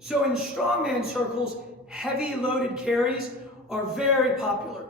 So in strongman circles, heavy loaded carries are very popular.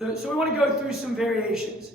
So we want to go through some variations.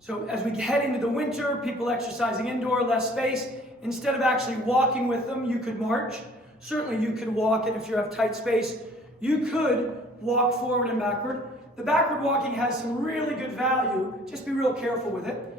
So as we head into the winter, people exercising indoor, less space, instead of actually walking with them, you could march. Certainly you could walk, and if you have tight space, you could walk forward and backward. The backward walking has some really good value. Just be real careful with it.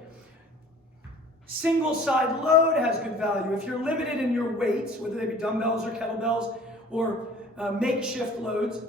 Single side load has good value. If you're limited in your weights, whether they be dumbbells or kettlebells or makeshift loads,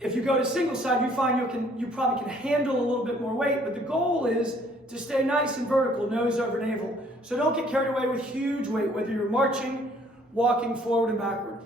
if you go to single side, you find you probably can handle a little bit more weight, but the goal is to stay nice and vertical, nose over navel. So don't get carried away with huge weight, whether you're marching, walking forward and backward.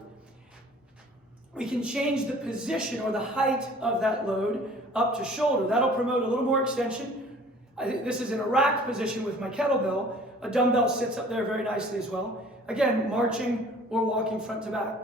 We can change the position or the height of that load up to shoulder. That'll promote a little more extension. This is in a rack position with my kettlebell. A dumbbell sits up there very nicely as well. Again, marching or walking front to back.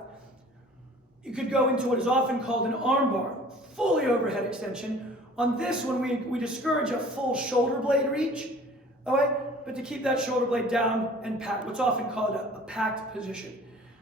You could go into what is often called an arm bar, fully overhead extension. On this one, we discourage a full shoulder blade reach, okay? But to keep that shoulder blade down and packed, what's often called a packed position.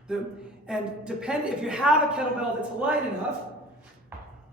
If you have a kettlebell that's light enough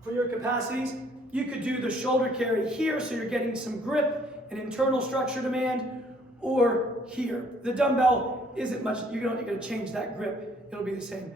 for your capacities, you could do the shoulder carry here, so you're getting some grip and internal structure demand, or here. The dumbbell isn't much, you're not going to change that grip, it'll be the same.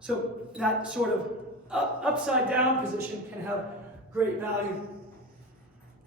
So that sort of upside down position can have great value.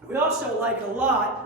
We also like a lot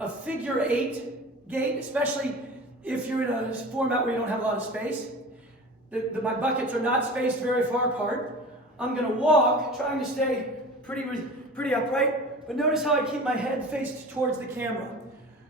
a figure 8 gait, especially if you're in a format where you don't have a lot of space. My buckets are not spaced very far apart. I'm going to walk, trying to stay pretty upright, but notice how I keep my head faced towards the camera.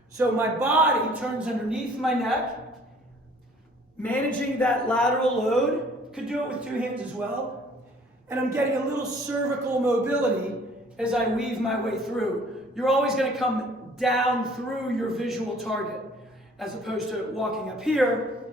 So my body turns underneath my neck, managing that lateral load. Could do it with 2 hands as well. And I'm getting a little cervical mobility as I weave my way through. You're always going to come down through your visual target, as opposed to walking up here,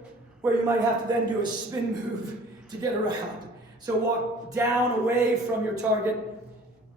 where you might have to then do a spin move to get around. So walk down away from your target,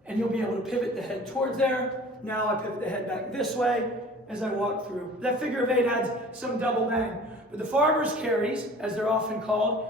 and you'll be able to pivot the head towards there. Now I pivot the head back this way as I walk through. That figure of 8 adds some double bang. But the farmer's carries, as they're often called,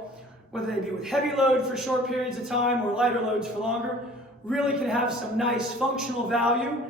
whether they be with heavy load for short periods of time or lighter loads for longer, really can have some nice functional value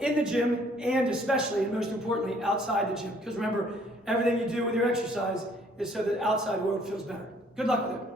in the gym, and especially, and most importantly, outside the gym. Because remember, everything you do with your exercise is so that the outside world feels better. Good luck with it.